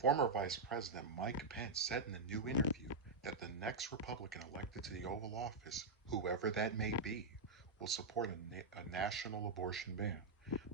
Former Vice President Mike Pence said in a new interview that the next Republican elected to the Oval Office, whoever that may be, will support a national abortion ban.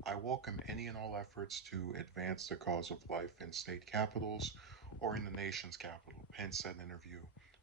I welcome any and all efforts to advance the cause of life in state capitals or in the nation's capital, Pence said in an interview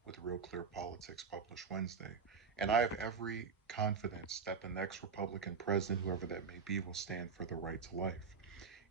with Real Clear Politics published Wednesday. And I have every confidence that the next Republican president, whoever that may be, will stand for the right to life.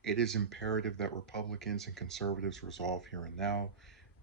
It is imperative that Republicans and conservatives resolve here and now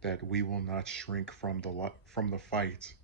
that we will not shrink from the fight.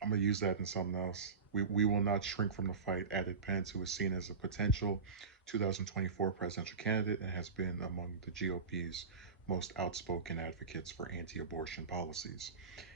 I'm gonna use that in something else. We will not shrink from the fight, added Pence, who is seen as a potential 2024 presidential candidate and has been among the GOP's most outspoken advocates for anti-abortion policies.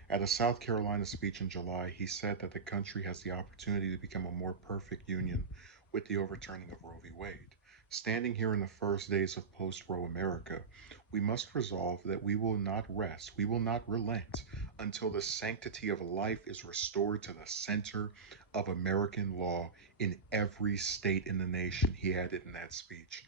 At a South Carolina speech in July, he said that the country has the opportunity to become a more perfect union with the overturning of Roe v. Wade. Standing here in the first days of post Roe America, we must resolve that we will not rest, we will not relent until the sanctity of life is restored to the center of American law in every state in the nation, he added in that speech.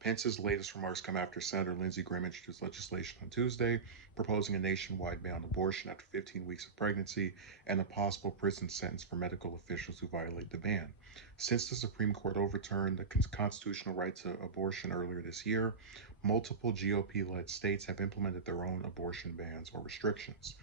Pence's latest remarks come after Senator Lindsey Graham introduced legislation on Tuesday proposing a nationwide ban on abortion after 15 weeks of pregnancy and a possible prison sentence for medical officials who violate the ban. Since the Supreme Court overturned the constitutional right to abortion earlier this year, multiple GOP-led states have implemented their own abortion bans or restrictions.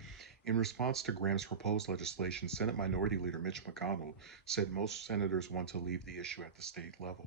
In response to Graham's proposed legislation, Senate Minority Leader Mitch McConnell said most senators want to leave the issue at the state level.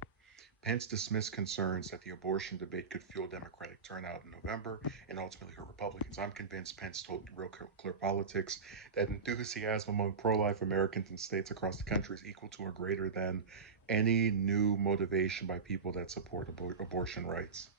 Pence dismissed concerns that the abortion debate could fuel Democratic turnout in November and ultimately hurt Republicans. I'm convinced Pence told Real Clear Politics that enthusiasm among pro-life Americans in states across the country is equal to or greater than any new motivation by people that support abortion rights.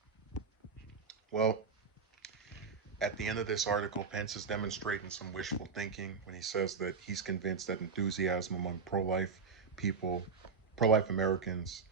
Well, at the end of this article, Pence is demonstrating some wishful thinking when he says that he's convinced that enthusiasm among pro-life people, pro-life Americans,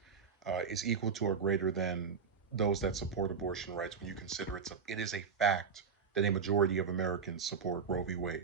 is equal to or greater than those that support abortion rights when you consider it is a fact that a majority of Americans support Roe v. Wade.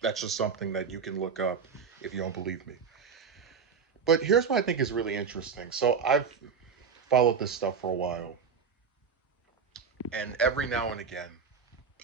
That's just something that you can look up if you don't believe me. But here's what I think is really interesting. So I've followed this stuff for a while, and every now and again,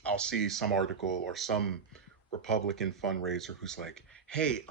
I'll see some article or some Republican fundraiser who's like, "Hey,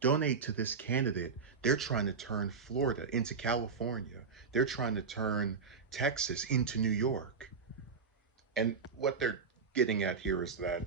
donate to this candidate. They're trying to turn Florida into California. They're trying to turn Texas into New York." And what they're getting at here is that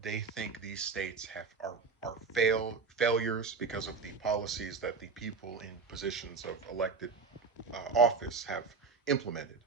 they think these states are failures because of the policies that the people in positions of elected office have implemented,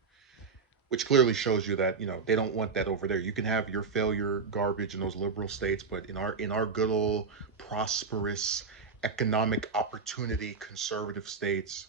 which clearly shows you that they don't want that over there. You can have your failure garbage in those liberal states, but in our good old prosperous economic opportunity conservative states,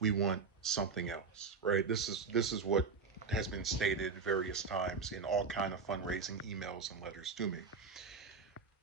we want something else, right? This is what has been stated various times in all kind of fundraising emails and letters to me.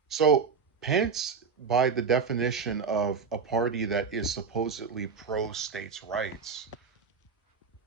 So Pence, by the definition of a party that is supposedly pro states' rights,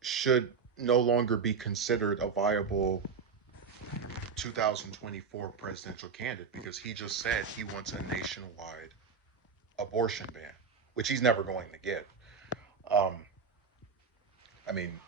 should no longer be considered a viable 2024 presidential candidate because he just said he wants a nationwide abortion ban, which he's never going to get. Um, I mean,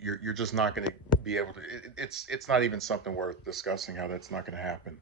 you're just not going to be able to. It's not even something worth discussing how that's not going to happen.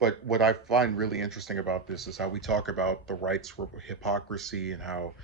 But what I find really interesting about this is how we talk about the rights hypocrisy and how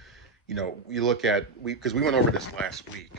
you look at because we went over this last week.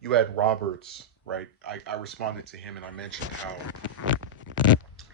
You had Roberts, right? I responded to him and I mentioned how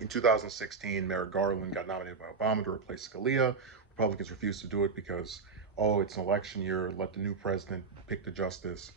in 2016, Merrick Garland got nominated by Obama to replace Scalia. Republicans refused to do it because, oh, it's an election year, let the new president pick the justice.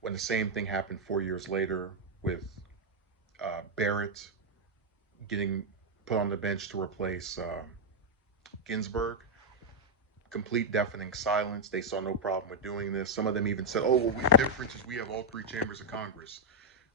When the same thing happened 4 years later with Barrett getting put on the bench to replace Ginsburg, complete deafening silence. They saw no problem with doing this. Some of them even said, "Oh, well, the difference is we have all three chambers of Congress."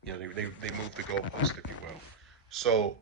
They moved the goalpost, if you will. So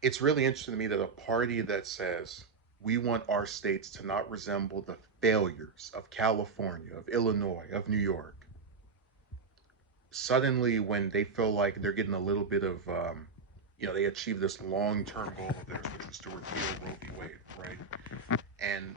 it's really interesting to me that a party that says we want our states to not resemble the failures of California, of Illinois, of New York, suddenly when they feel like they're getting a little bit of, they achieve this long-term goal of theirs, which was to repeal Roe v. Wade, right? And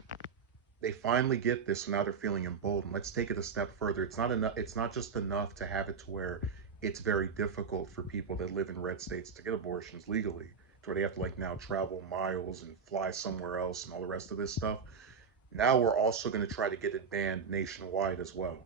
They finally get this, so now they're feeling emboldened. Let's take it a step further. It's not enough. It's not just enough to have it to where it's very difficult for people that live in red states to get abortions legally, to where they have to like now travel miles and fly somewhere else and all the rest of this stuff. Now we're also going to try to get it banned nationwide as well.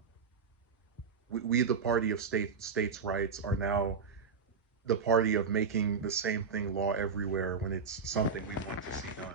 We the party of states' rights, are now the party of making the same thing law everywhere when it's something we want to see done.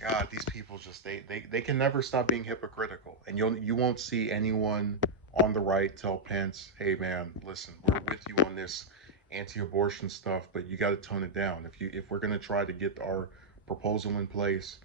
God, these people just they can never stop being hypocritical, and you won't see anyone on the right tell Pence, "Hey man, listen, we're with you on this anti-abortion stuff, but you got to tone it down. If we're gonna try to get our proposal in place,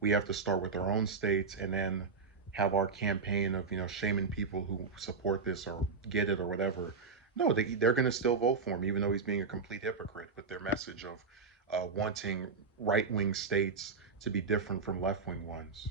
we have to start with our own states and then have our campaign of shaming people who support this or get it or whatever." No, they're gonna still vote for him, even though he's being a complete hypocrite with their message of wanting right-wing states to be different from left-wing ones.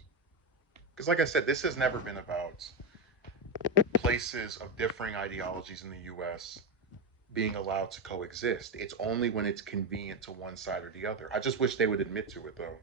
Because, like I said, this has never been about places of differing ideologies in the U.S. being allowed to coexist. It's only when it's convenient to one side or the other. I just wish they would admit to it, though.